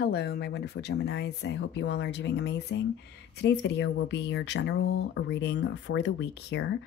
Hello, my wonderful Geminis. I hope you all are doing amazing. Today's video will be your general reading for the week here.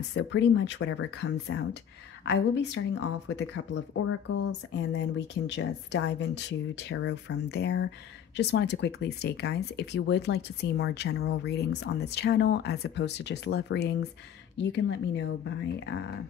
So pretty much whatever comes out. I will be starting off with a couple of oracles and then we can just dive into tarot from there. Just wanted to quickly state, guys, if you would like to see more general readings on this channel as opposed to just love readings, you can let me know by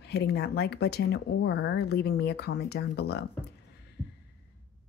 hitting that like button or leaving me a comment down below.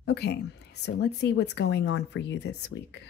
Okay, so let's see what's going on for you this week.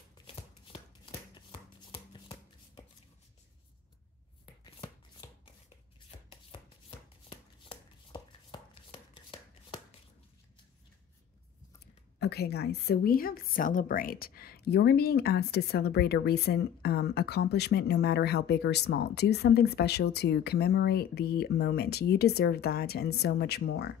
Okay, guys, so we have celebrate. You're being asked to celebrate a recent accomplishment, no matter how big or small. Do something special to commemorate the moment. You deserve that and so much more.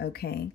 Okay.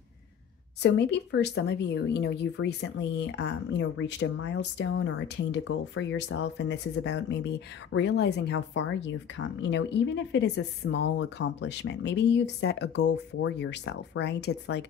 So maybe for some of you, you've recently, reached a milestone or attained a goal for yourself. And this is about maybe realizing how far you've come, even if it is a small accomplishment. Maybe you've set a goal for yourself, right? It's like,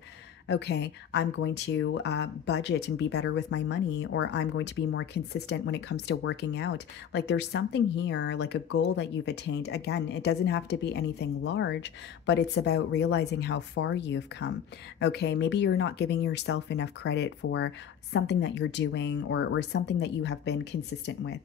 okay, I'm going to budget and be better with my money, or I'm going to be more consistent when it comes to working out. Like there's something here, like a goal that you've attained. Again, it doesn't have to be anything large, but it's about realizing how far you've come. Okay, maybe you're not giving yourself enough credit for something that you're doing or something that you have been consistent with.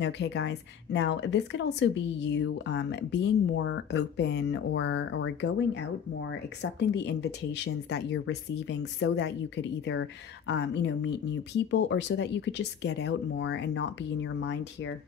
Okay, guys. Now, this could also be you being more open or going out more, accepting the invitations that you're receiving so that you could either, meet new people or so that you could just get out more and not be in your mind here.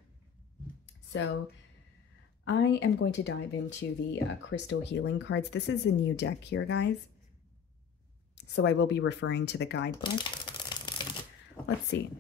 So I am going to dive into the crystal healing cards. This is a new deck here, guys. So I will be referring to the guidebook. Let's see.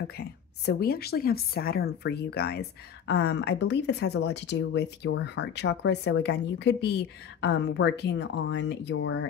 Okay, so we actually have Saturn for you guys. I believe this has a lot to do with your heart chakra. So again, you could be working on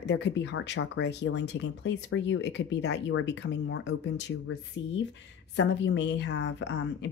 there could be heart chakra healing taking place for you. It could be that you are becoming more open to receive. Some of you may have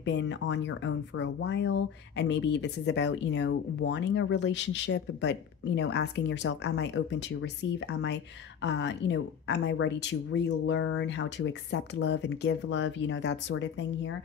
been on your own for a while, and maybe this is about, wanting a relationship, but, asking yourself, am I open to receive? Am I, am I ready to relearn how to accept love and give love, that sort of thing here.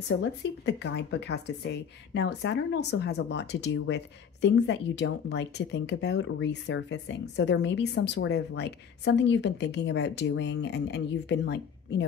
So let's see what the guidebook has to say. Now, Saturn also has a lot to do with things that you don't like to think about resurfacing. So there may be some sort of like something you've been thinking about doing and you've been like,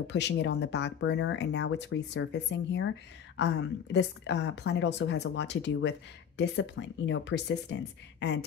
pushing it on the back burner and now it's resurfacing here. This planet also has a lot to do with discipline, persistence and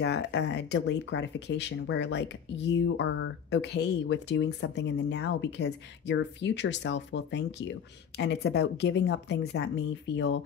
delayed gratification, where like you are okay with doing something in the now because your future self will thank you. And it's about giving up things that may feel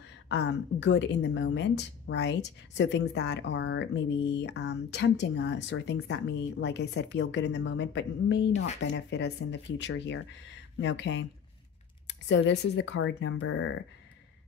good in the moment, right? So things that are maybe tempting us, or things that may, like I said, feel good in the moment, but may not benefit us in the future here. Okay, so this is the card number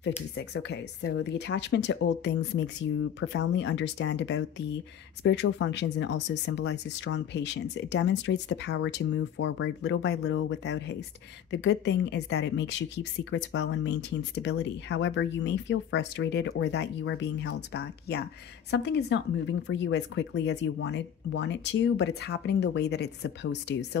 56. Okay, so the attachment to old things makes you profoundly understand about the spiritual functions and also symbolizes strong patience. It demonstrates the power to move forward little by little without haste. The good thing is that it makes you keep secrets well and maintain stability. However, you may feel frustrated or that you are being held back. Yeah, something is not moving for you as quickly as you want it to, but it's happening the way that it's supposed to. So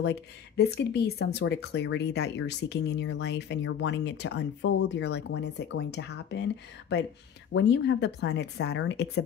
like this could be some sort of clarity that you're seeking in your life and you're wanting it to unfold. You're like, when is it going to happen? But when you have the planet Saturn, it's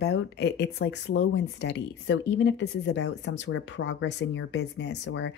like slow and steady. So even if this is about some sort of progress in your business or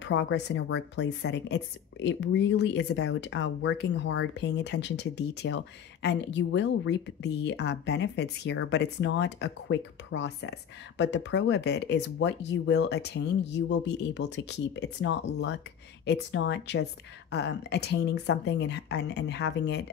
progress in a workplace setting, it really is about working hard, paying attention to detail, and you will reap the benefits here, but it's not a quick process. But the pro of it is what you will attain, you will be able to keep. It's not luck. It's not just attaining something and having it,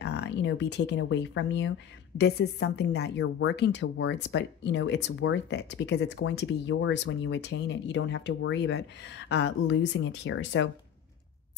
be taken away from you. This is something that you're working towards, but it's worth it because it's going to be yours when you attain it. You don't have to worry about losing it here. So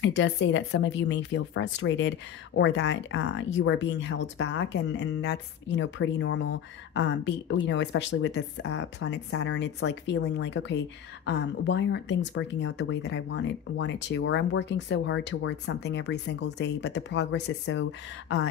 It does say that some of you may feel frustrated, or that you are being held back, and that's, you know, pretty normal. You know, especially with this planet Saturn, it's like feeling like, okay, why aren't things working out the way that I wanted to, or I'm working so hard towards something every single day, but the progress is so,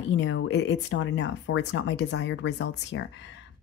you know, it's not enough, or it's not my desired results here.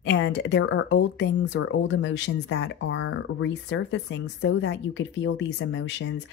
And there are old things or old emotions that are resurfacing so that you could feel these emotions,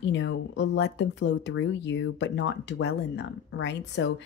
you know, let them flow through you, but not dwell in them, right? So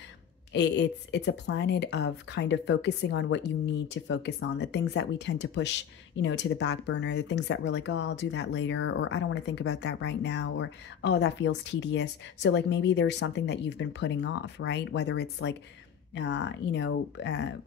it's a planet of kind of focusing on what you need to focus on, the things that we tend to push, you know, to the back burner, the things that we're like, oh, I'll do that later, or I don't want to think about that right now, or oh, that feels tedious. So like maybe there's something that you've been putting off, right? Whether it's like you know,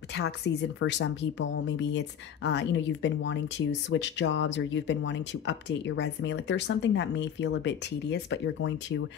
tax season for some people. Maybe it's, you know, you've been wanting to switch jobs, or you've been wanting to update your resume. Like there's something that may feel a bit tedious, but you're going to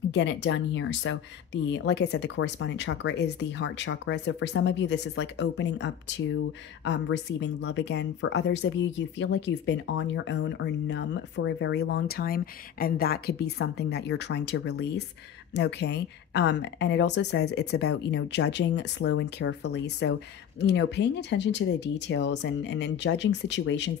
get it done here. So the, like I said, the correspondent chakra is the heart chakra. So for some of you, this is like opening up to receiving love again. For others of you, you feel like you've been on your own or numb for a very long time, and that could be something that you're trying to release. Okay. And it also says it's about, you know, judging slow and carefully. So, you know, paying attention to the details, and judging situations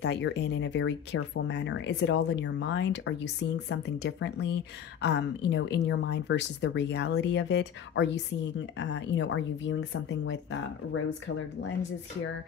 that you're in a very careful manner. Is it all in your mind? Are you seeing something differently, you know, in your mind versus the reality of it? Are you seeing, you know, are you viewing something with rose-colored lenses here?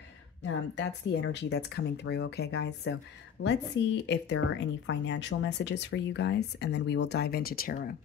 That's the energy that's coming through. Okay, guys. So let's see if there are any financial messages for you guys, and then we will dive into tarot.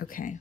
Okay.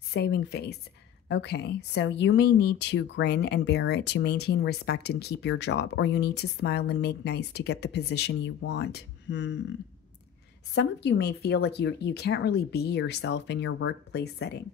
Saving face. Okay, so you may need to grin and bear it to maintain respect and keep your job, or you need to smile and make nice to get the position you want. Some of you may feel like you can't really be yourself in your workplace setting.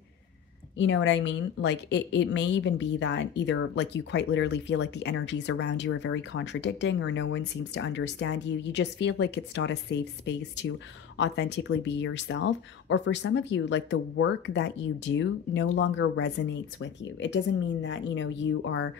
You know what I mean? Like it may even be that either like you quite literally feel like the energies around you are very contradicting, or no one seems to understand you. You just feel like it's not a safe space to authentically be yourself. Or for some of you, like the work that you do no longer resonates with you. It doesn't mean that, you know, you are,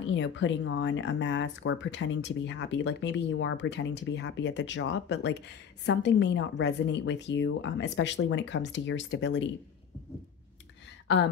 you know, putting on a mask or pretending to be happy. Like maybe you are pretending to be happy at the job, but like something may not resonate with you, especially when it comes to your stability.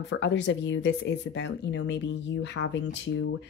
For others of you, this is about, you know, maybe you having to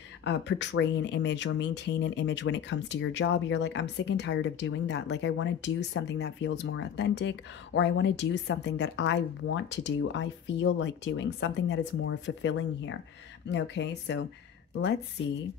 portray an image or maintain an image when it comes to your job. You're like, I'm sick and tired of doing that. Like, I want to do something that feels more authentic, or I want to do something that I want to do. I feel like doing something that is more fulfilling here. Okay, so let's see.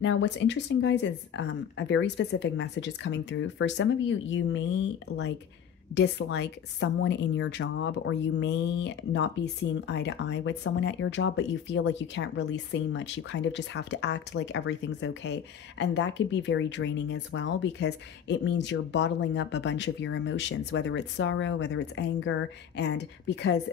Now, what's interesting, guys, is a very specific message is coming through. For some of you, you may like dislike someone in your job, or you may not be seeing eye to eye with someone at your job, but you feel like you can't really say much. You kind of just have to act like everything's okay. And that could be very draining as well, because it means you're bottling up a bunch of your emotions, whether it's sorrow, whether it's anger. And because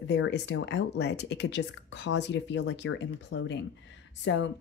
there is no outlet, it could just cause you to feel like you're imploding. So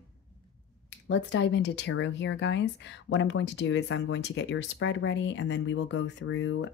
let's dive into tarot here, guys. What I'm going to do is I'm going to get your spread ready, and then we will go through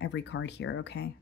every card here, okay?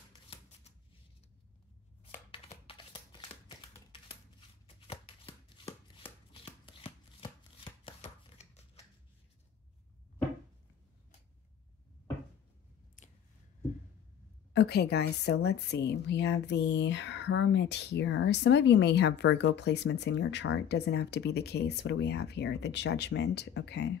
Okay, guys, so let's see. We have the Hermit here. Some of you may have Virgo placements in your chart. Doesn't have to be the case. What do we have here? The Judgment, okay.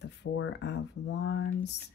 The Four of Wands,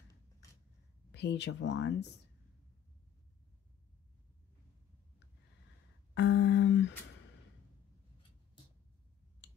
Page of Wands.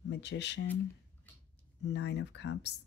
Magician, Nine of Cups.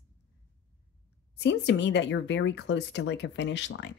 Seems to me that you're very close to like a finish line.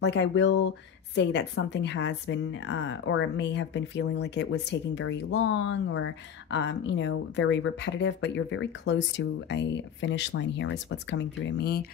like I will say that something has been, or it may have been feeling like it was taking very long or, very repetitive, but you're very close to a finish line here is what's coming through to me.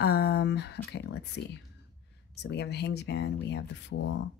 Okay, let's see. So we have the Hanged Man, we have the Fool.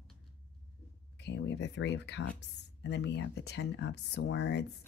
Okay, we have the Three of Cups, and then we have the Ten of Swords.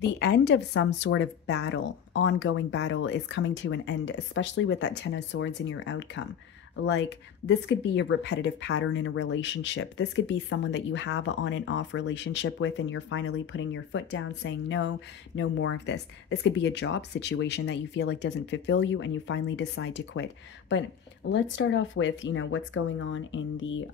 The end of some sort of battle, ongoing battle, is coming to an end, especially with that Ten of Swords in your outcome. Like, this could be a repetitive pattern in a relationship. This could be someone that you have an on and off relationship with, and you're finally putting your foot down saying, no, no more of this. This could be a job situation that you feel like doesn't fulfill you, and you finally decide to quit. But let's start off with, what's going on in the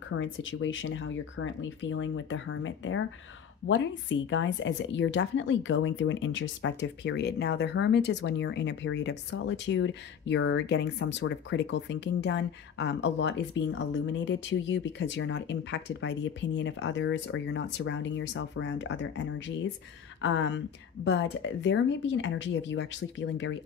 current situation, how you're currently feeling with the Hermit there. What I see, guys, is you're definitely going through an introspective period. Now, the Hermit is when you're in a period of solitude, you're getting some sort of critical thinking done. A lot is being illuminated to you because you're not impacted by the opinion of others, or you're not surrounding yourself around other energies. But there may be an energy of you actually feeling very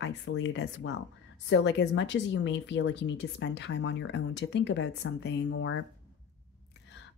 isolated as well. So, like, as much as you may feel like you need to spend time on your own to think about something or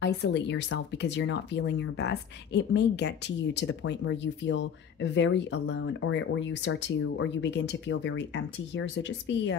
isolate yourself because you're not feeling your best, it may get to you to the point where you feel very alone, or you start to, or you begin to feel very empty here. So just be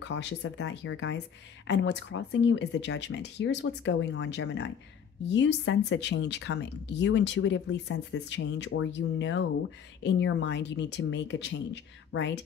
cautious of that here, guys. And what's crossing you is the Judgment. Here's what's going on, Gemini. You sense a change coming. You intuitively sense this change, or in your mind you need to make a change, right?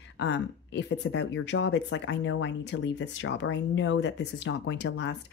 If it's about your job, it's like, I know I need to leave this job, or I know that this is not going to last,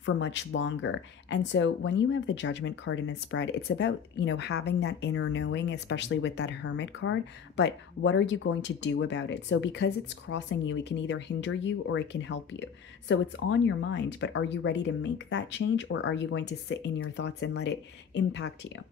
for much longer. And so when you have the Judgment card in a spread, it's about, having that inner knowing, especially with that Hermit card. But what are you going to do about it? So because it's crossing you, it can either hinder you or it can help you. So it's on your mind, but are you ready to make that change, or are you going to sit in your thoughts and let it impact you?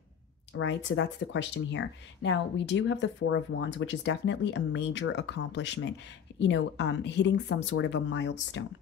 Right? So that's the question here. Now, we do have the Four of Wands, which is definitely a major accomplishment, hitting some sort of a milestone.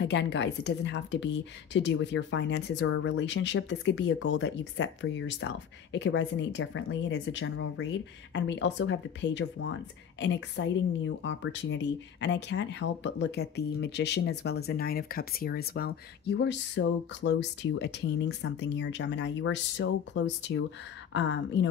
Again, guys, it doesn't have to be to do with your finances or a relationship. This could be a goal that you've set for yourself. It could resonate differently. It is a general read. And we also have the Page of Wands, an exciting new opportunity. And I can't help but look at the Magician as well as the Nine of Cups here as well. You are so close to attaining something here, Gemini. You are so close to,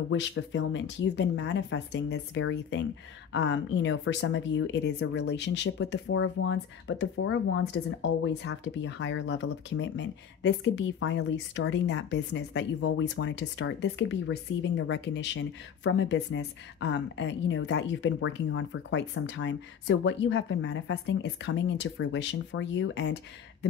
wish fulfillment. You've been manifesting this very thing. For some of you, it is a relationship with the Four of Wands, but the Four of Wands doesn't always have to be a higher level of commitment. This could be finally starting that business that you've always wanted to start. This could be receiving the recognition from a business, that you've been working on for quite some time. So what you have been manifesting is coming into fruition for you. And the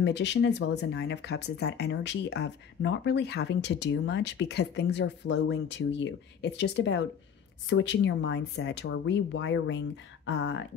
Magician as well as the Nine of Cups is that energy of not really having to do much because things are flowing to you. It's just about switching your mindset or rewiring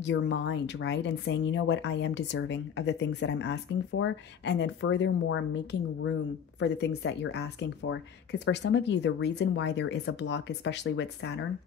your mind, right? And saying, you know what, I am deserving of the things that I'm asking for. And then furthermore, making room for the things that you're asking for. Because for some of you, the reason why there is a block, especially with Saturn,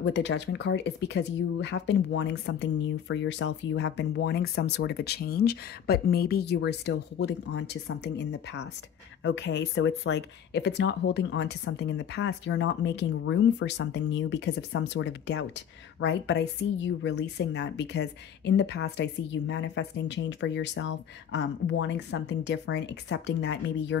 with the Judgment card, is because you have been wanting something new for yourself. You have been wanting some sort of a change, but maybe you were still holding on to something in the past. Okay, so it's like, if it's not holding on to something in the past, you're not making room for something new because of some sort of doubt, right? But I see you releasing that because in the past, I see you manifesting change for yourself, wanting something different, accepting that maybe you're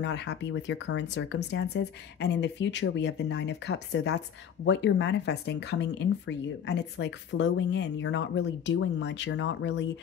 not happy with your current circumstances. And in the future, we have the Nine of Cups. So that's what you're manifesting coming in for you. And it's like flowing in. You're not really doing much. You're not really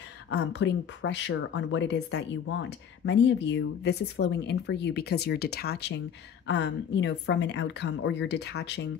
putting pressure on what it is that you want. Many of you, this is flowing in for you because you're detaching, from an outcome, or you're detaching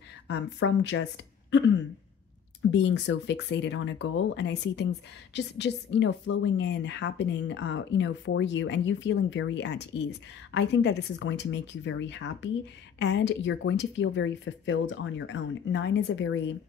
from just being so fixated on a goal. And I see things just flowing in, happening, for you, and you feeling very at ease. I think that this is going to make you very happy, and you're going to feel very fulfilled on your own. 9 is a very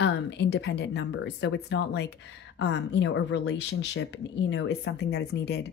independent number. So it's not like, a relationship, is something that is needed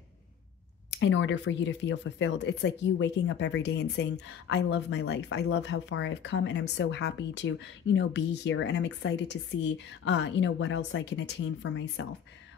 in order for you to feel fulfilled. It's like you waking up every day and saying, I love my life. I love how far I've come, and I'm so happy to, be here. And I'm excited to see, what else I can attain for myself.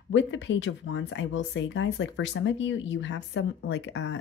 With the Page of Wands, I will say, guys, like for some of you, you have some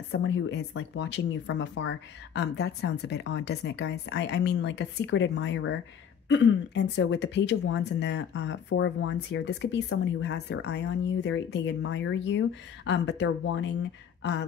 someone who is like watching you from afar. That sounds a bit odd, doesn't it, guys? I mean like a secret admirer. And so with the Page of Wands and the Four of Wands here, this could be someone who has their eye on you. They admire you, but they're wanting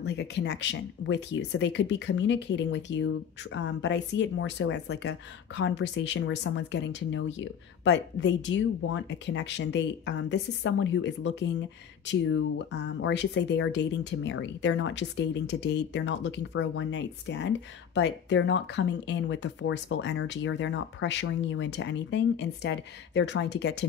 like a connection with you. So they could be communicating with you, but I see it more so as like a conversation where someone's getting to know you. But they do want a connection. This is someone who is looking to, or I should say, they are dating to marry. They're not just dating to date. They're not looking for a one-night stand, but they're not coming in with the forceful energy, or they're not pressuring you into anything. Instead, they're trying to get to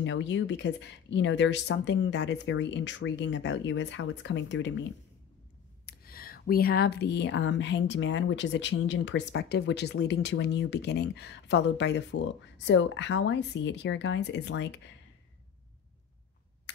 know you because, there's something that is very intriguing about you, is how it's coming through to me. We have the Hanged Man, which is a change in perspective, which is leading to a new beginning, followed by the Fool. So how I see it here, guys, is like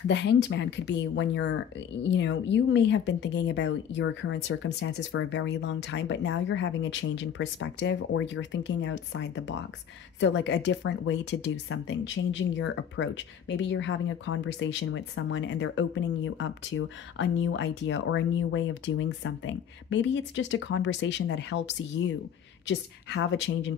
the Hanged Man could be when you may have been thinking about your current circumstances for a very long time, but now you're having a change in perspective, or you're thinking outside the box. So like a different way to do something, changing your approach. Maybe you're having a conversation with someone and they're opening you up to a new idea or a new way of doing something. Maybe it's just a conversation that helps you just have a change in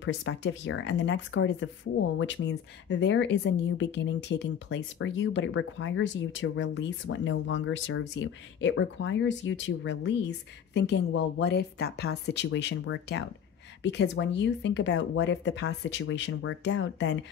perspective here. And the next card is the Fool, which means there is a new beginning taking place for you, but it requires you to release what no longer serves you. It requires you to release thinking, well, what if that past situation worked out? Because when you think about what if the past situation worked out, then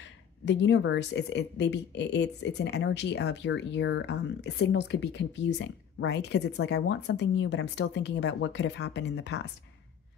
the universe it's an energy of your signals could be confusing, right? Because it's like, I want something new, but I'm still thinking about what could have happened in the past.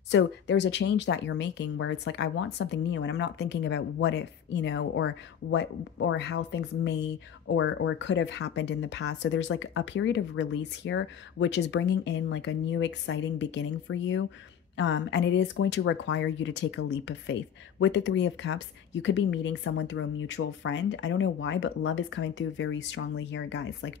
So there's a change that you're making where it's like, I want something new, and I'm not thinking about what if, or what, or how things may or could have happened in the past. So there's like a period of release here, which is bringing in like a new exciting beginning for you. And it is going to require you to take a leap of faith. With the Three of Cups, you could be meeting someone through a mutual friend. I don't know why, but love is coming through very strongly here, guys. Like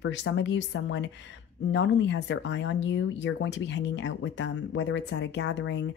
for some of you, someone not only has their eye on you, you're going to be hanging out with them, whether it's at a gathering,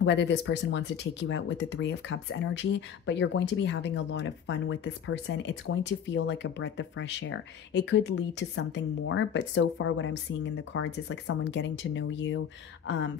whether this person wants to take you out with the Three of Cups energy, but you're going to be having a lot of fun with this person. It's going to feel like a breath of fresh air. It could lead to something more, but so far what I'm seeing in the cards is like someone getting to know you,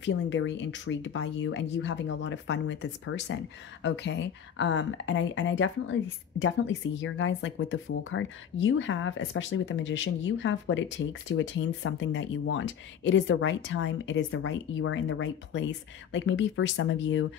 feeling very intrigued by you, and you having a lot of fun with this person, okay? And I definitely see here, guys, like with the Fool card, you have, especially with the Magician, you have what it takes to attain something that you want. It is the right time. You are in the right place. Like maybe for some of you,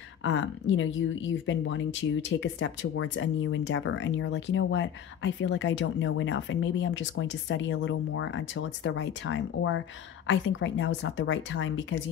you've been wanting to take a step towards a new endeavor, and you're like, you know what, I feel like I don't know enough, and maybe I'm just going to study a little more until it's the right time. Or I think right now is not the right time because,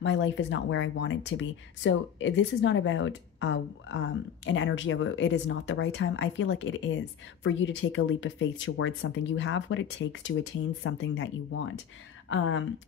my life is not where I want it to be. So this is not about an energy of it is not the right time. I feel like it is for you to take a leap of faith towards something. You have what it takes to attain something that you want.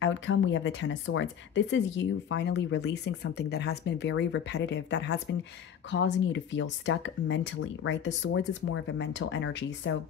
Outcome, we have the Ten of Swords. This is you finally releasing something that has been very repetitive, that has been causing you to feel stuck mentally, right? The Swords is more of a mental energy. So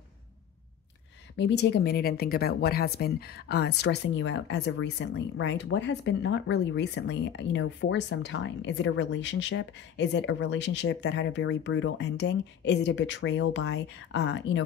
maybe take a minute and think about what has been stressing you out as of recently, right? What has been, not really recently, for some time. Is it a relationship? Is it a relationship that had a very brutal ending? Is it a betrayal by,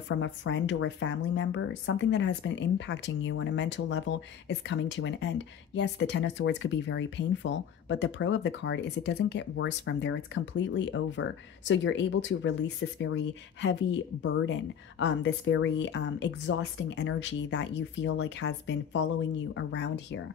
from a friend or a family member? Something that has been impacting you on a mental level is coming to an end. Yes, the Ten of Swords could be very painful, but the pro of the card is it doesn't get worse from there. It's completely over. So you're able to release this very heavy burden, this very exhausting energy that you feel like has been following you around here.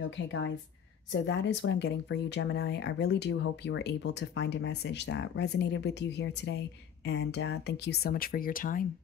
Okay, guys. So that is what I'm getting for you, Gemini. I really do hope you were able to find a message that resonated with you here today. And thank you so much for your time.